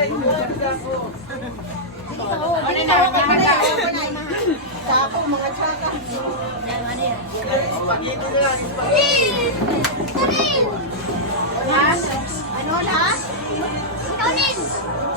Ano na? Kanin!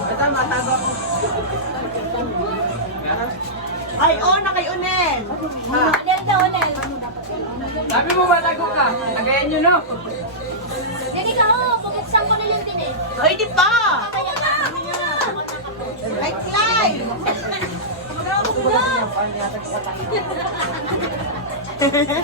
Ito, matago ko. Ay, na kay Unel. Ganda, Onel. Sabi mo matago ka. Tagayan nyo, no? Yan ikaw, bubuksan ko na yung din eh. Ay, di pa. Kaya ba? Ay, Clay.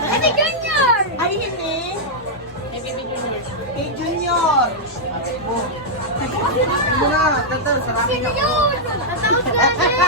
Ate Junior! Ay, hindi. Kay Junior. Muna, tantan, sarami Sino yun? Tatawag ka na.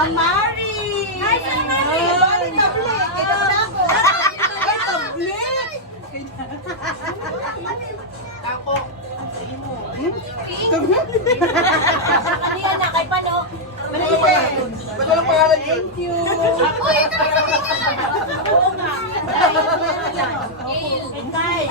Amari. Ay, Amari. Bali, tablet. Kaya naman ako. Ay, tablet. Ako. Kanina na, kay Pano. Ba't walang pangalan yun? Thank you. Uy, ito na Oo nga. Kay.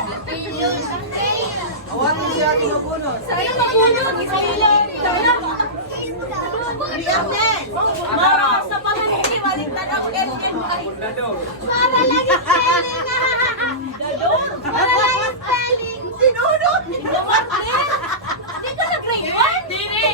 Awatin siya ating mabunod. Sa'yo mabunod. Sa'yo lang. Riamel. Mama, sa pamilya, waling tanong. Bundado. Para lang yung spelling na. Para lang yung spelling. Sinunod. Hindi ka na grade 1? Hindi.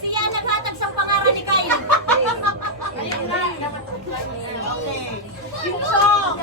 Siya naghatag sa pangalan ni Kyle. Okay. Yung song.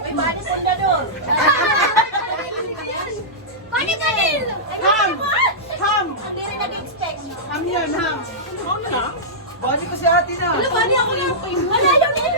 May bani sundador. Bani kanil. Ham. Ham. Hindi rin nag-expect. Ham yun, ham. Ano na? Bani ko si ate na. Bani ako na. Wala yun eh.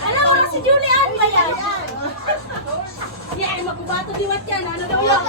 Alam mo si Julian ba yan? Yan, magbubato diwat yan. Ano daw yun?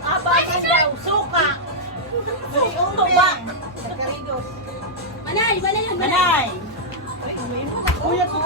Abakas daw. Suka. Tuba. Manay yun. Manay. Kuya ko.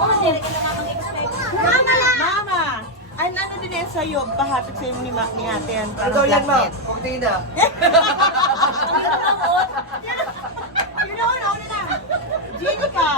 Mama lang. Mama. Ay, ano din yan sa'yo? Pahatid sa'yo ni ate yan. Ano daw yan, ma? Huwag tingin na. Jenica.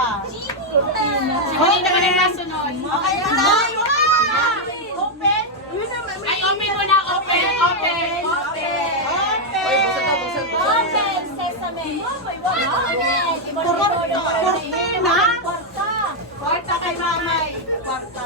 Hindi na ka na masunod. Okay, Manay. Open. Ay, open mo na. Open. Open. Ay, buksan to, buksan to. Open, sesame. Cortina. Kwarta. Kwarta kay mamay. Kwarta.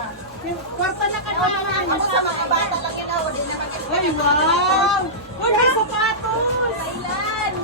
Kwarta na kay mamay. Ako sa mga bata lang yun, hindi na Ay, wow. Uy, may sapatos. Thailand.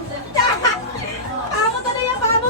Amo to na yan, paano?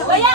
Baya,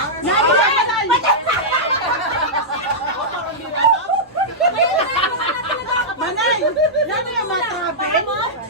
Manay, ano yung matraben?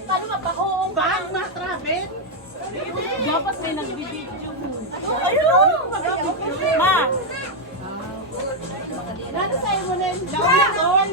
paano mapahong? Bag matraben? Dapat may nagbibidyo mo. Ayun, ma. Nasa sa'yo mo na yun. Laon,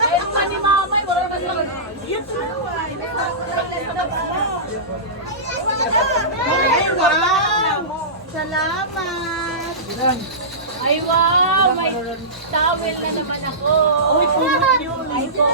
Ayun pa ni Mamay, wala naman lang. Ay, wow. Salamat. Ay, wow! May towel na naman ako. Uy, pumot yun. Ay, po.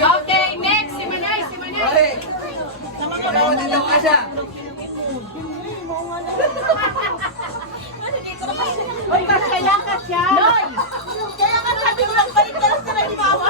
Okay, next, si Manay, si Manay. Ay! Ano din daw ka siya? Uy, kasya kasya. Noy! Kaya ka sabi mo lang, balik na lang sila ni Mama.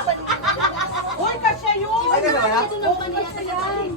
Uy, kasya yun. Ay, ano kaya? Ito naman niya sa yan.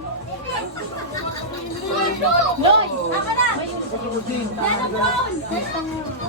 Noy! Tama na! Nano Brown!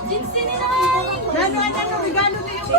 Jinsi ni Noy! Ano, regalo na yung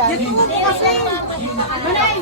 Dito ko kasi. Manay!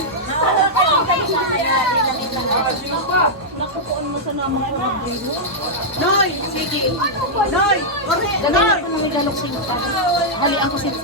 Sino pa? Nakukuon mo sa naman ko ng dribo. Noy, sige. Noy, corre. Gagawin ko ng regalok sa inyo. Halian ko sa inyo.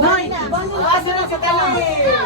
Noy, asa na sa talo.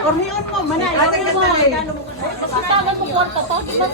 Correon mo, manay. Ate, Correon mo. ate. Regalo mo. Pagkaman mo kwarta to, di ba?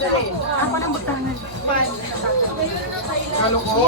Ako nang magtangan. Kalo ko?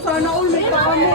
Sana all may kamo.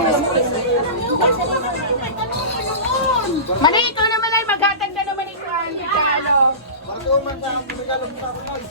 Manay, ikaw naman ay maghatag na naman ito ang regalo. Matuman sa ang regalo mo sa akin.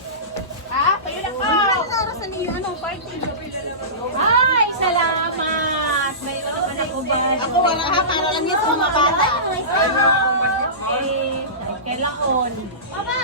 Ha? Kayo na ko. Ay, salamat! May naman ay Ako wala ha, para lang yan sa mga bata. Ayun na akong basketball. Kailangan. Papa!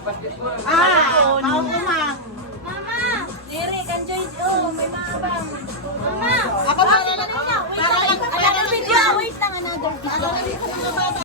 Basketball. Ah,